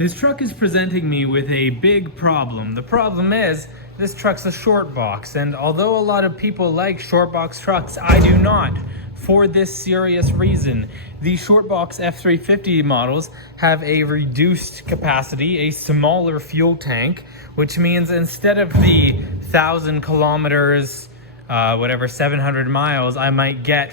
This truck is presenting me with a big problem. The problem is, this truck's a short box, and although a lot of people like short box trucks, I do not. For this serious reason. The short box F350 models have a reduced capacity, a smaller fuel tank, which means instead of the 1,000 kilometers, 700 miles I might get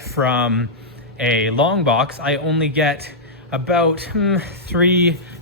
from a long box, I only get about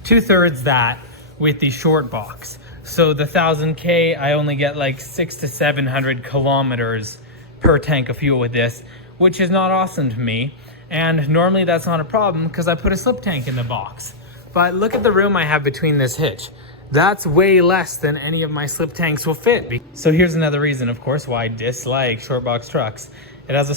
two-thirds that with the short box. So the 1,000K, I only get like 600 to 700 kilometers per tank of fuel with this, which is not awesome to me. And normally that's not a problem because I put a slip tank in the box. But look at the room I have between this hitch. That's way less than any of my slip tanks will fit. So here's another reason, of course, why I dislike short box trucks. It has a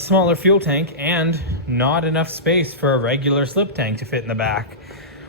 smaller fuel tank and not enough space for a regular slip tank to fit in the back,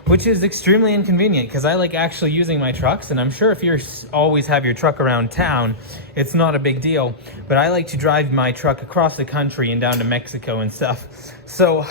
which is extremely inconvenient because I like actually using my trucks, and I'm sure if you always have your truck around town, it's not a big deal, but I like to drive my truck across the country and down to Mexico and stuff. So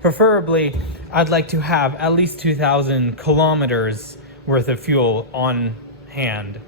preferably, I'd like to have at least 2,000 kilometers worth of fuel on hand.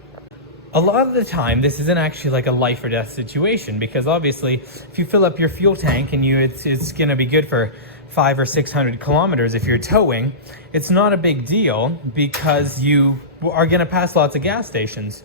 A lot of the time, this isn't actually like a life or death situation because obviously, if you fill up your fuel tank and it's gonna be good for 500 or 600 kilometers if you're towing, it's not a big deal because you are gonna pass lots of gas stations.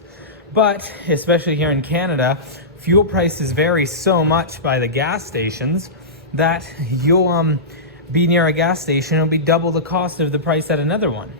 But especially here in Canada, fuel prices vary so much by the gas stations that you'll be near a gas station, it'll be double the cost of the price at another one.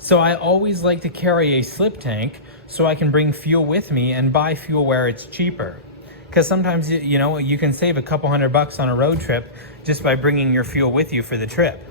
So I always like to carry a slip tank so I can bring fuel with me and buy fuel where it's cheaper. Because sometimes, you know, you can save a couple $100 on a road trip just by bringing your fuel with you for the trip.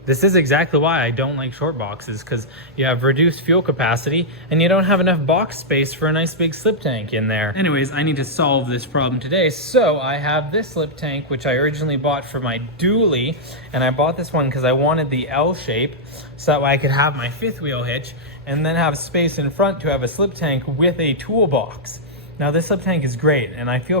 This is exactly why I don't like short boxes, because you have reduced fuel capacity and you don't have enough box space for a nice big slip tank in there. Anyways, I need to solve this problem today. So I have this slip tank, which I originally bought for my dually, and I bought this one because I wanted the L shape so that way I could have my fifth wheel hitch and then have space in front to have a slip tank with a toolbox. Now this slip tank is great, and I feel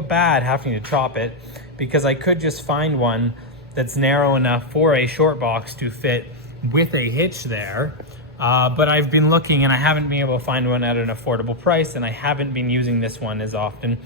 bad having to chop it because I could just find one that's narrow enough for a short box to fit with a hitch there. But I've been looking and I haven't been able to find one at an affordable price, and I haven't been using this one as often.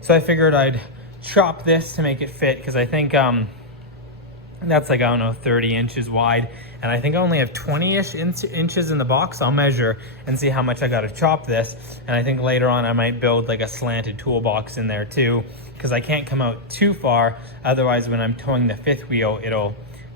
So I figured I'd chop this to make it fit because I think that's like, I don't know, 30 inches wide. And I think I only have 20-ish inches in the box. I'll measure and see how much I gotta chop this. And I think later on I might build like a slanted toolbox in there too, because I can't come out too far. Otherwise, when I'm towing the fifth wheel,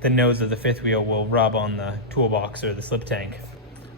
the nose of the fifth wheel will rub on the toolbox or the slip tank.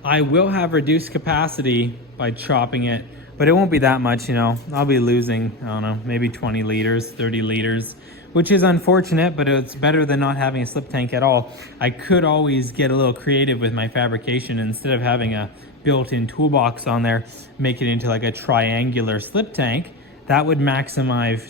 I will have reduced capacity by chopping it, but it won't be that much, you know. I'll be losing, I don't know, maybe 20 liters, 30 liters, which is unfortunate, but it's better than not having a slip tank at all. I could always get a little creative with my fabrication. Instead of having a built-in toolbox on there, make it into like a triangular slip tank. That would maximize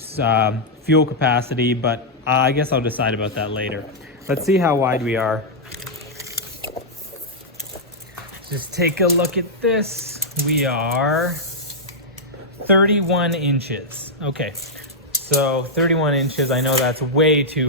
fuel capacity, but I guess I'll decide about that later. Let's see how wide we are. Just take a look at this. We are 31 inches. Okay. So 31 inches, I know that's way too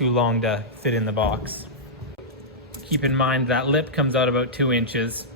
long to fit in the box. Keep in mind that lip comes out about 2 inches.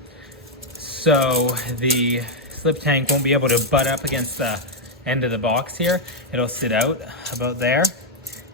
So the slip tank won't be able to butt up against the end of the box here. It'll sit out about there.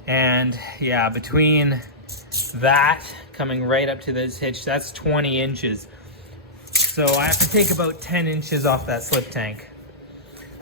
And yeah, between that coming right up to this hitch, that's 20 inches. So I have to take about 10 inches off that slip tank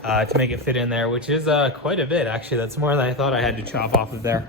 to make it fit in there, which is quite a bit actually. That's more than I thought I had to chop off of there.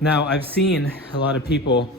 Now I've seen a lot of people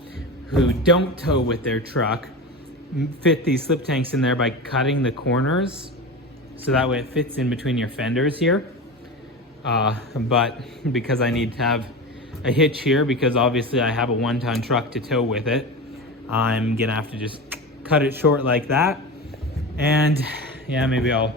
who don't tow with their truck fit these slip tanks in there by cutting the corners so that way it fits in between your fenders here. But because I need to have a hitch here, because obviously I have a 1-ton truck to tow with it, I'm gonna have to just cut it short like that. And yeah, maybe I'll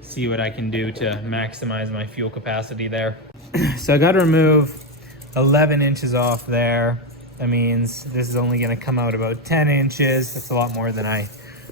see what I can do to maximize my fuel capacity there. So I got to remove 11 inches off there. That means this is only going to come out about 10 inches. That's a lot more than I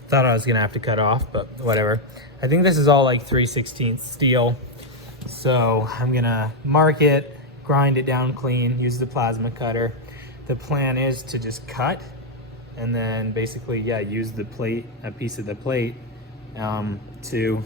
thought I was going to have to cut off, but whatever. I think this is all like 3/16 steel. So I'm going to mark it, grind it down clean, use the plasma cutter. The plan is to just cut and then basically, yeah, use the plate, a piece of the plate, to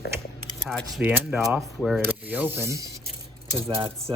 patch the end off where it'll be open, because that's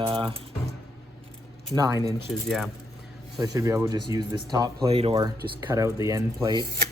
9 inches, yeah. So I should be able to just use this top plate or just cut out the end plate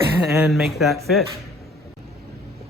and make that fit.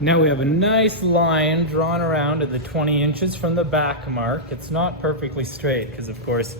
Now we have a nice line drawn around at the 20 inches from the back mark. It's not perfectly straight because of course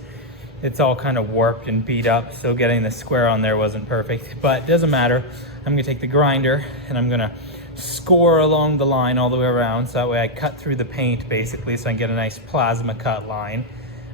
it's all kind of warped and beat up, so getting the square on there wasn't perfect, but it doesn't matter. I'm gonna take the grinder and I'm gonna score along the line all the way around, so that way I cut through the paint basically, so I can get a nice plasma cut line.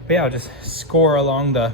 But yeah, I'll just score along the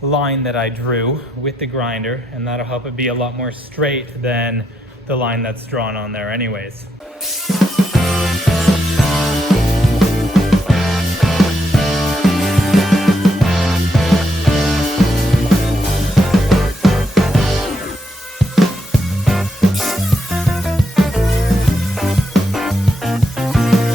line that I drew with the grinder, and that'll help it be a lot more straight than the line that's drawn on there anyways.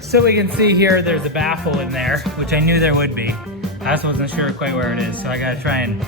So we can see here there's a baffle in there, which I knew there would be. I just wasn't sure quite where it is, so I gotta try and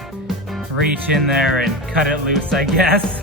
reach in there and cut it loose, I guess.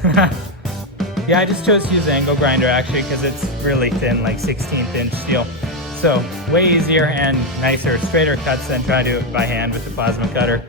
Yeah, I just chose to use the angle grinder actually because it's really thin, like 16th inch steel. So way easier and nicer, straighter cuts than trying to do it by hand with the plasma cutter.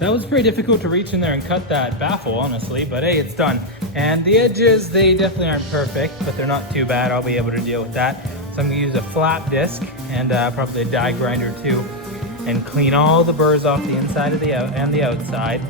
That was pretty difficult to reach in there and cut that baffle, honestly, but hey, it's done. And the edges, they definitely aren't perfect, but they're not too bad. I'll be able to deal with that. So I'm gonna use a flat disc and probably a die grinder too, and clean all the burrs off the inside of the outside.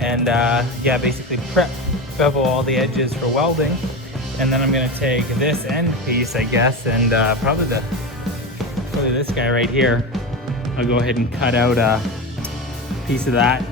And yeah, basically prep bevel all the edges for welding. And then I'm gonna take this end piece, I guess, and probably this guy right here. I'll go ahead and cut out a piece of that,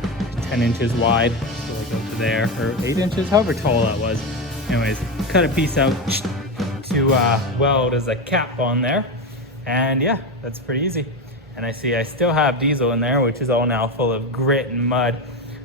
10 inches wide, so like up to there, or 8 inches, however tall that was. Anyways, cut a piece out to weld as a cap on there. And yeah, that's pretty easy. And I see I still have diesel in there, which is all now full of grit and mud.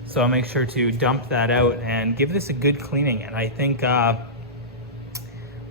So I'll make sure to dump that out and give this a good cleaning. And I think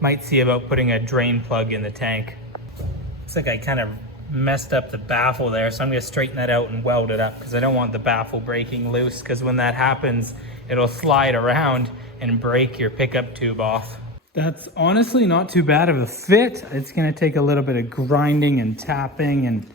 might see about putting a drain plug in the tank. Looks like I kind of messed up the baffle there, so I'm gonna straighten that out and weld it up because I don't want the baffle breaking loose, because when that happens, it'll slide around and break your pickup tube off. That's honestly not too bad of a fit. It's gonna take a little bit of grinding and tapping and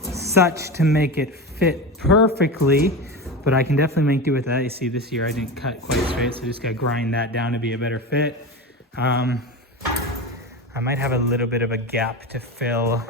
such to make it fit perfectly, but I can definitely make do with that. You see this here I didn't cut quite straight, so I just gotta grind that down to be a better fit. I might have a little bit of a gap to fill.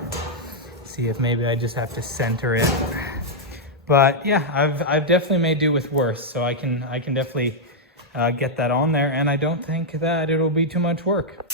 See if maybe I just have to center it. But yeah, I've definitely made do with worse, so I can definitely get that on there, and I don't think that it'll be too much work.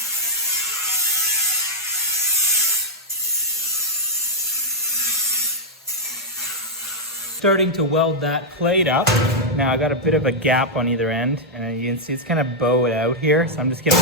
Starting to weld that plate up. Now I got a bit of a gap on either end, and you can see it's kind of bowed out here, so I'm just gonna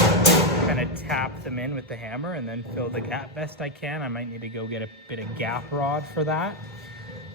kind of tap them in with the hammer and then fill the gap best I can. I might need to go get a bit of gap rod for that,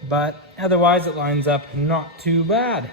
but otherwise it lines up not too bad.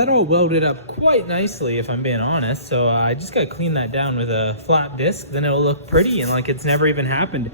that all welded up quite nicely, if I'm being honest. So I just gotta clean that down with a flat disc, then it'll look pretty and like it's never even happened.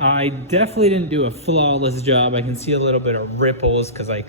I definitely didn't do a flawless job. I can see a little bit of ripples because I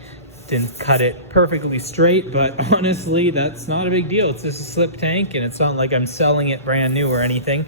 didn't cut it perfectly straight, but honestly, that's not a big deal. It's just a slip tank and it's not like I'm selling it brand new or anything.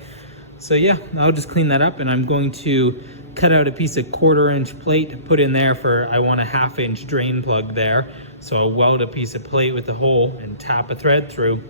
So yeah, I'll just clean that up, and I'm going to cut out a piece of 1/4-inch plate to put in there for, I want a 1/2-inch drain plug there. So I'll weld a piece of plate with a hole and tap a thread through.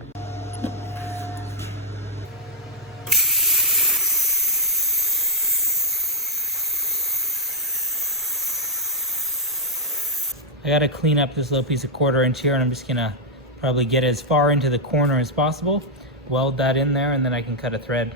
I gotta clean up this little piece of 1/4-inch here, and I'm just gonna probably get as far into the corner as possible, weld that in there, and then I can cut a thread.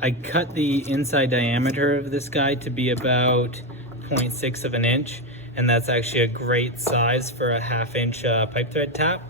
I cut the inside diameter of this guy to be about 0.6 of an inch, and that's actually a great size for a 1/2-inch pipe thread tap.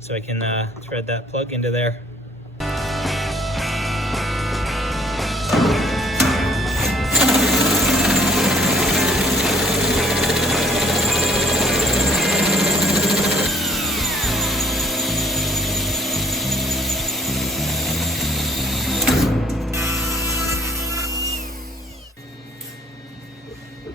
So I can thread that plug into there.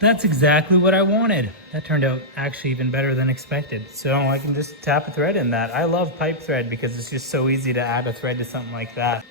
That's exactly what I wanted. That turned out actually even better than expected. So I can just tap a thread in that. I love pipe thread because it's just so easy to add a thread to something like that.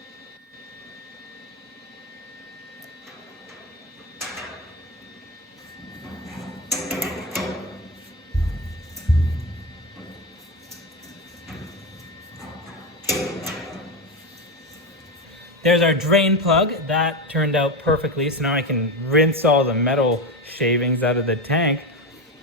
There's our drain plug. That turned out perfectly. So now I can rinse all the metal shavings out of the tank.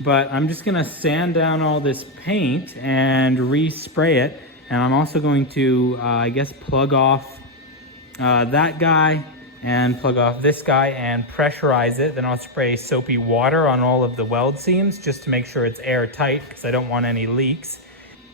But I'm just gonna sand down all this paint and respray it. And I'm also going to, I guess, plug off that guy and plug off this guy and pressurize it. Then I'll spray soapy water on all of the weld seams just to make sure it's airtight because I don't want any leaks.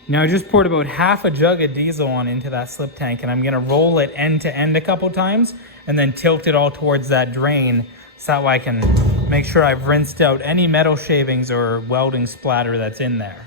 Now I just poured about 1/2 jug of diesel on into that slip tank, and I'm gonna roll it end to end a couple times and then tilt it all towards that drain so that way I can make sure I've rinsed out any metal shavings or welding splatter that's in there.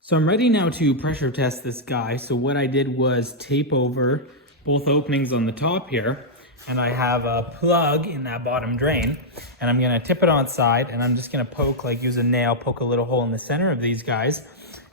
So I'm ready now to pressure test this guy. So what I did was tape over both openings on the top here, and I have a plug in that bottom drain, and I'm gonna tip it on side, and I'm just gonna poke, like use a nail, poke a little hole in the center of these guys,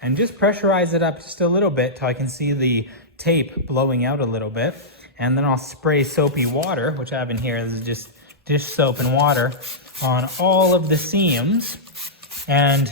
and just pressurize it up just a little bit till I can see the tape blowing out a little bit. And then I'll spray soapy water, which I have in here. This is just dish soap and water on all of the seams. And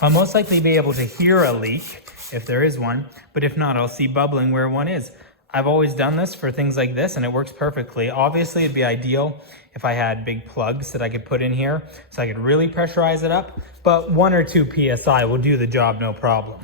I'll most likely be able to hear a leak if there is one, but if not, I'll see bubbling where one is. I've always done this for things like this and it works perfectly. Obviously, it'd be ideal if I had big plugs that I could put in here so I could really pressurize it up, but 1 or 2 PSI will do the job no problem.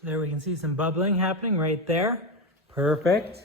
So there we can see some bubbling happening right there. Perfect.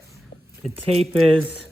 The tape is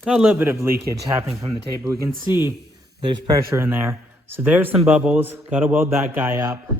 got a little bit of leakage happening from the tape, but we can see there's pressure in there. So there's some bubbles. Got to weld that guy up.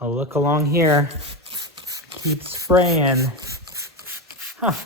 I'll look along here. Keep spraying.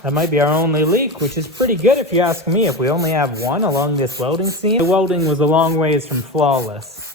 That might be our only leak, which is pretty good if you ask me. If we only have one along this welding seam, the welding was a long ways from flawless.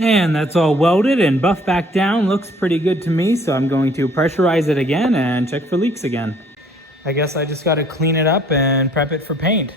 And that's all welded and buffed back down. Looks pretty good to me, so I'm going to pressurize it again and check for leaks again. I guess I just got to clean it up and prep it for paint.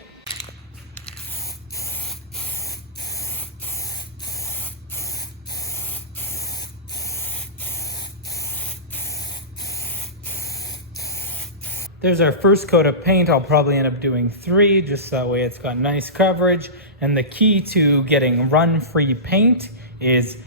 There's our first coat of paint. I'll probably end up doing 3, just that way it's got nice coverage. And the key to getting run-free paint is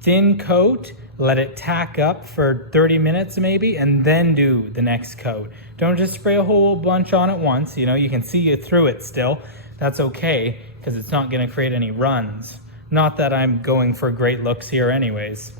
thin coat, let it tack up for 30 minutes maybe, and then do the next coat. Don't just spray a whole bunch on at once. You know, you can see it through it still. That's okay, because it's not gonna create any runs. Not that I'm going for great looks here anyways.